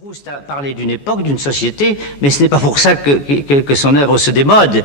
Proust a parlé d'une époque, d'une société, mais ce n'est pas pour ça que son œuvre se démode.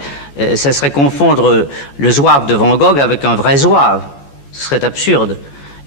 Ça serait confondre le zouave de Van Gogh avec un vrai zouave. Ce serait absurde.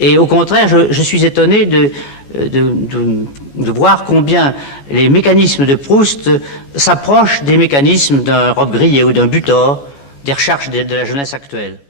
Et au contraire, je suis étonné de voir combien les mécanismes de Proust s'approchent des mécanismes d'un Robe Grillet ou d'un Butor, des recherches de la jeunesse actuelle.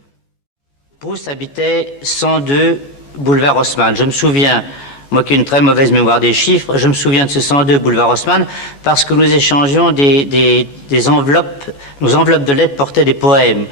Proust habitait 102 boulevard Haussmann. Je me souviens, moi qui ai une très mauvaise mémoire des chiffres, je me souviens de ce 102 boulevard Haussmann parce que nous échangions des enveloppes, nos enveloppes de lettres portaient des poèmes,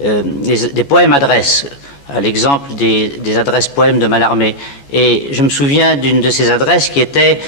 des poèmes adresses, à l'exemple des adresses poèmes de Mallarmé. Et je me souviens d'une de ces adresses qui était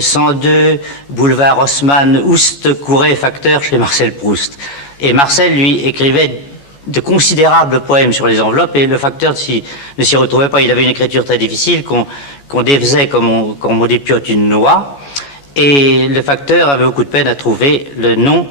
102 boulevard Haussmann, Oust, Couret, facteur chez Marcel Proust. Et Marcel, lui, écrivait de considérables poèmes sur les enveloppes et le facteur ne s'y retrouvait pas. Il avait une écriture très difficile qu'on défaisait comme on dépiote une noix, et le facteur avait beaucoup de peine à trouver le nom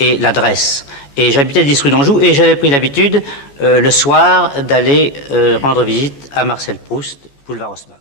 et l'adresse. Et j'habitais le 10 rue d'Anjou et j'avais pris l'habitude le soir d'aller rendre visite à Marcel Proust, boulevard Haussmann.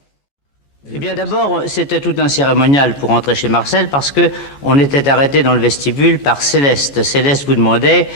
Eh bien d'abord, c'était tout un cérémonial pour entrer chez Marcel parce que on était arrêté dans le vestibule par Céleste. Céleste vous demandait,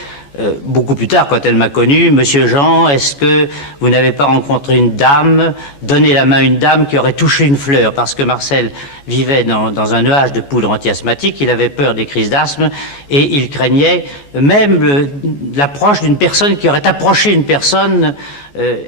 beaucoup plus tard quand elle m'a connu, Monsieur Jean, est-ce que vous n'avez pas rencontré une dame, donné la main à une dame qui aurait touché une fleur? Parce que Marcel vivait dans un nuage de poudre anti-asthmatique, il avait peur des crises d'asthme et il craignait même l'approche d'une personne qui aurait approché une personne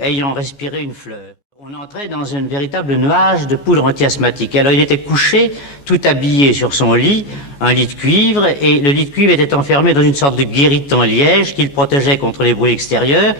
ayant respiré une fleur. On entrait dans un véritable nuage de poudre anti-asthmatique. Alors il était couché, tout habillé sur son lit, un lit de cuivre, et le lit de cuivre était enfermé dans une sorte de guérite en liège qui le protégeait contre les bruits extérieurs,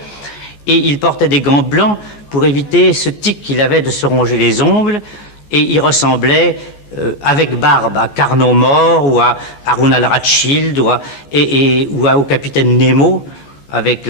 et il portait des gants blancs pour éviter ce tic qu'il avait de se ronger les ongles, et il ressemblait avec barbe à Carnot Mort ou à Ronald Rothschild ou au capitaine Nemo. Avec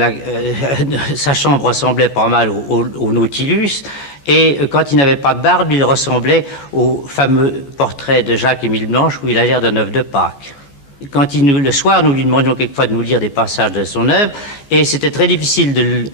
sa chambre ressemblait pas mal au Nautilus, et quand il n'avait pas de barbe, il ressemblait au fameux portrait de Jacques-Émile Blanche où il a l'air d'un œuf de Pâques. Quand le soir, nous lui demandions quelquefois de nous lire des passages de son œuvre, et c'était très difficile de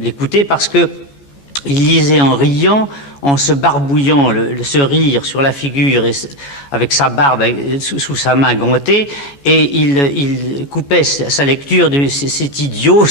l'écouter parce que il lisait en riant, en se barbouillant, ce rire sur la figure, et avec sa barbe sous sa main gantée, et il coupait sa lecture de c'est idiot,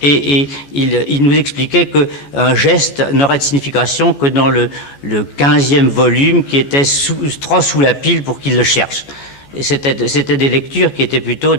et il nous expliquait qu'un geste n'aurait de signification que dans le 15e volume qui était trop sous la pile pour qu'il le cherche. Et c'était des lectures qui étaient plutôt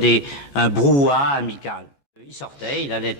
un brouhaha amical. Il sortait, il allait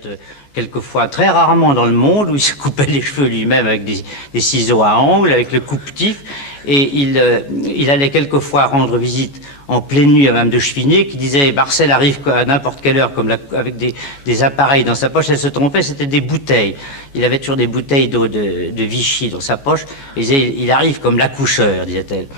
quelquefois, très rarement dans le monde, où il se coupait les cheveux lui-même avec des ciseaux à ongles, avec le coupe-tif, et il allait quelquefois rendre visite en pleine nuit à Mme de Chevigné, qui disait Marcel arrive à n'importe quelle heure, avec des appareils dans sa poche. Elle se trompait, c'était des bouteilles. Il avait toujours des bouteilles d'eau de Vichy dans sa poche. Il disait, il arrive comme l'accoucheur, disait-elle.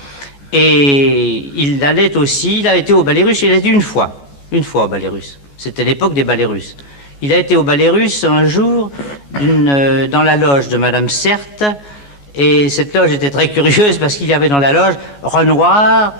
Et il allait aussi, il a été au ballet russe, il a été une fois au ballet russe. C'était l'époque des ballets russes. Il a été au ballet russe un jour dans la loge de Madame Certes, et cette loge était très curieuse parce qu'il y avait dans la loge Renoir,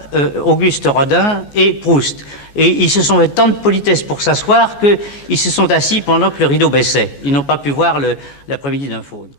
Auguste Rodin et Proust. Et ils se sont fait tant de politesse pour s'asseoir qu'ils se sont assis pendant que le rideau baissait. Ils n'ont pas pu voir l'après-midi d'un faune.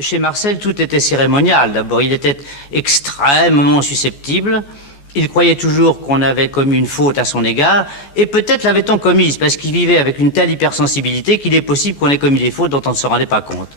Chez Marcel, tout était cérémonial. D'abord, il était extrêmement susceptible. Il croyait toujours qu'on avait commis une faute à son égard, et peut-être l'avait-on commise, parce qu'il vivait avec une telle hypersensibilité qu'il est possible qu'on ait commis des fautes dont on ne se rendait pas compte.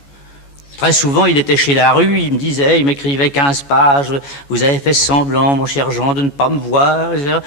Très souvent, il était chez Larue, il me disait, il m'écrivait 15 pages, vous avez fait semblant, mon cher Jean, de ne pas me voir, etc.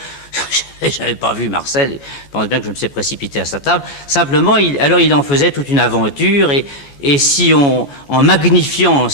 J'avais pas vu Marcel, je pense bien que je me suis précipité à sa table. Simplement, alors il en faisait toute une aventure, et si en magnifiant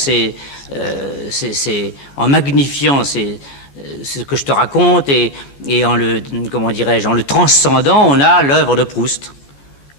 ce que je te raconte et en le transcendant, on a l'œuvre de Proust.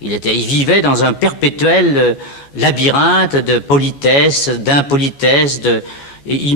Il vivait dans un perpétuel labyrinthe de politesse, d'impolitesse,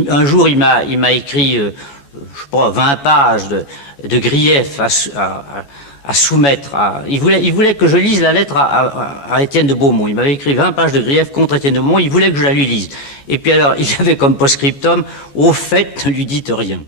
un jour il m'a écrit, je sais pas, 20 pages de griefs à soumettre il voulait que je lise la lettre à Étienne de Beaumont. Il m'avait écrit 20 pages de griefs contre Étienne de Beaumont, il voulait que je la lui lise. Et puis alors, il avait comme post-scriptum, au fait, ne lui dites rien.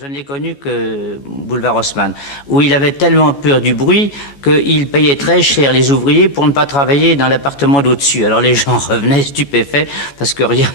Je ne l'ai connu que boulevard Haussmann, où il avait tellement peur du bruit qu'il payait très cher les ouvriers pour ne pas travailler dans l'appartement d'au-dessus. Alors les gens revenaient stupéfaits parce que rien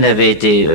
n'avait été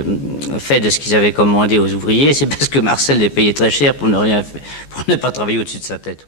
fait de ce qu'ils avaient commandé aux ouvriers. C'est parce que Marcel les payait très cher pour ne pas travailler au-dessus de sa tête.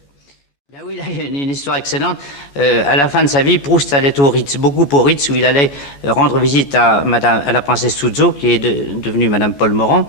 Ben oui, là, il y a une histoire excellente. À la fin de sa vie, Proust allait au Ritz, beaucoup au Ritz, où il allait rendre visite à la princesse Souzo, qui est devenue Madame Paul Morand.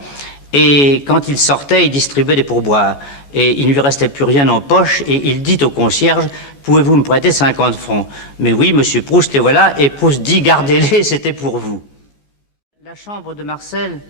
Et quand il sortait, il distribuait des pourboires. Et il ne lui restait plus rien en poche, et il dit au concierge, pouvez-vous me prêter 50 francs? Mais oui, monsieur Proust, les voilà, et Proust dit, gardez-les, c'était pour vous. La chambre de Marcel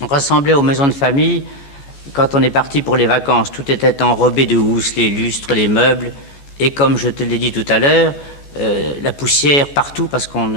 ressemblait aux maisons de famille quand on est parti pour les vacances. Tout était enrobé de housses, les lustres, les meubles, et comme je te l'ai dit tout à l'heure, la poussière partout, parce qu'on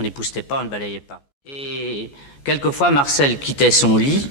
n'époussetait pas, on ne balayait pas. Et quelquefois, Marcel quittait son lit,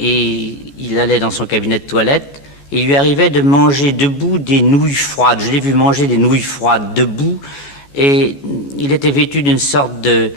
et il allait dans son cabinet de toilette, et il lui arrivait de manger debout des nouilles froides. Je l'ai vu manger des nouilles froides debout, et il était vêtu d'une sorte de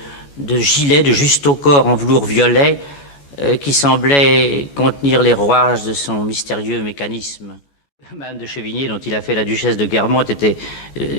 gilet de juste au corps en velours violet, qui semblait contenir les rouages de son mystérieux mécanisme. Madame de Chevigné, dont il a fait la duchesse de Guermantes,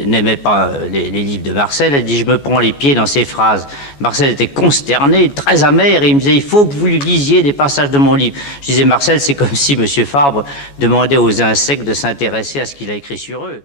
n'aimait pas les livres de Marcel. Elle dit, je me prends les pieds dans ses phrases. Marcel était consterné, très amer, et il me disait, il faut que vous lui lisiez des passages de mon livre. Je disais, Marcel, c'est comme si Monsieur Fabre demandait aux insectes de s'intéresser à ce qu'il a écrit sur eux.